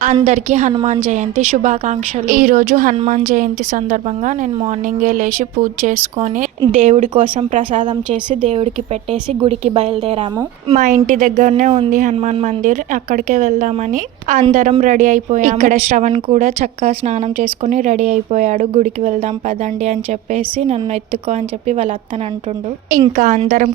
అందరికీ హనుమాన్ జయంతి శుభాకాంక్షలు. ఈ రోజు హనుమాన్ జయంతి సందర్భంగా నేను మార్నింగే లేచి పూజ చేసుకొని దేవుడి కోసం ప్రసాదం చేసి దేవుడికి పెట్టేసి గుడికి బయలుదేరాము. మా ఇంటి దగ్గరనే ఉంది హనుమాన్ మందిర్, అక్కడికే వెళ్దామని అందరం రెడీ అయిపోయాము. ఇక్కడ శ్రవణ్ కూడా చక్కగా స్నానం చేసుకుని రెడీ అయిపోయాడు. గుడికి వెళ్దాం పదండి అని చెప్పేసి నన్ను ఎత్తుకో అని చెప్పి వాళ్ళ అత్తని అంటుండు. ఇంకా అందరం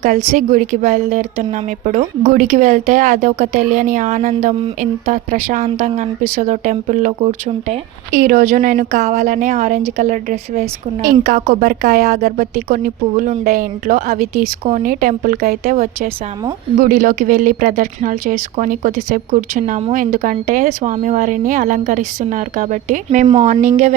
కలిసి గుడికి బయలుదేరుతున్నాం. ఇప్పుడు గుడికి వెళ్తే అదొక తెలియని ఆనందం, ఎంత ప్రశాంతంగా అనిపిస్తుందో టెంపుల్లో కూర్చుంటే. ఈ రోజు నేను కావాలనే ఆరెంజ్ కలర్ డ్రెస్ వేసుకున్నాను. ఇంకా కొబ్బరికాయ, అగరబత్తి, కొన్ని పువ్వులు ఉండే ఇంట్లో అవి తీసుకొని టెంపుల్కి అయితే వచ్చేసాము. గుడిలోకి వెళ్ళి ప్రదర్శనలు చేసుకొని కొద్దిసేపు కూర్చున్నాము. ఎందుకంటే స్వామివారిని అలంకరిస్తున్నారు కాబట్టి. మేము మార్నింగే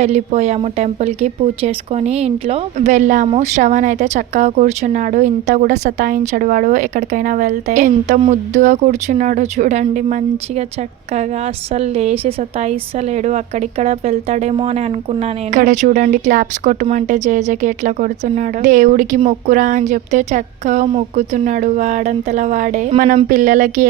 వెళ్ళిపోయాము టెంపుల్కి, పూజ చేసుకొని ఇంట్లో వెళ్ళాము. శ్రవణ్ అయితే చక్కగా కూర్చున్నాడు. ఇంత కూడా సతాయించడు వాడు. ఎక్కడికైనా వెళ్తే ఎంత ముద్దుగా కూర్చున్నాడో చూడండి, మంచిగా చక్కగా. అస్సలు లేచి సతాయిస్తలేడు. అక్కడిక్కడ వెళ్తాడేమో అని అనుకున్నా నేను. ఇక్కడ చూడండి క్లాప్స్ కొట్టమంటే జేజకి ఎట్లా కొడుతున్నాడు. దేవుడికి మొక్కురా అని చెప్తే చక్కగా మొక్కుతున్నాడు వాడంతలా వాడే. మనం పిల్లలకి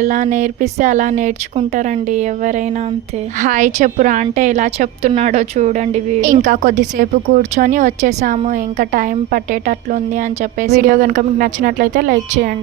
ఎలా నేర్పిస్తే అలా నేర్చుకుంటారండి ఎవరైనా, అంతే. హాయ్ చెప్పురా అంటే ఎలా చెప్తున్నాడో చూడండి వీడు. ఇంకా కొద్దిసేపు కూర్చొని వచ్చేసాము. ఇంకా టైం పట్టేటట్లుంది అని చెప్పేసి. వీడియో కనుక మీకు నచ్చినట్లయితే లైక్ చేయండి.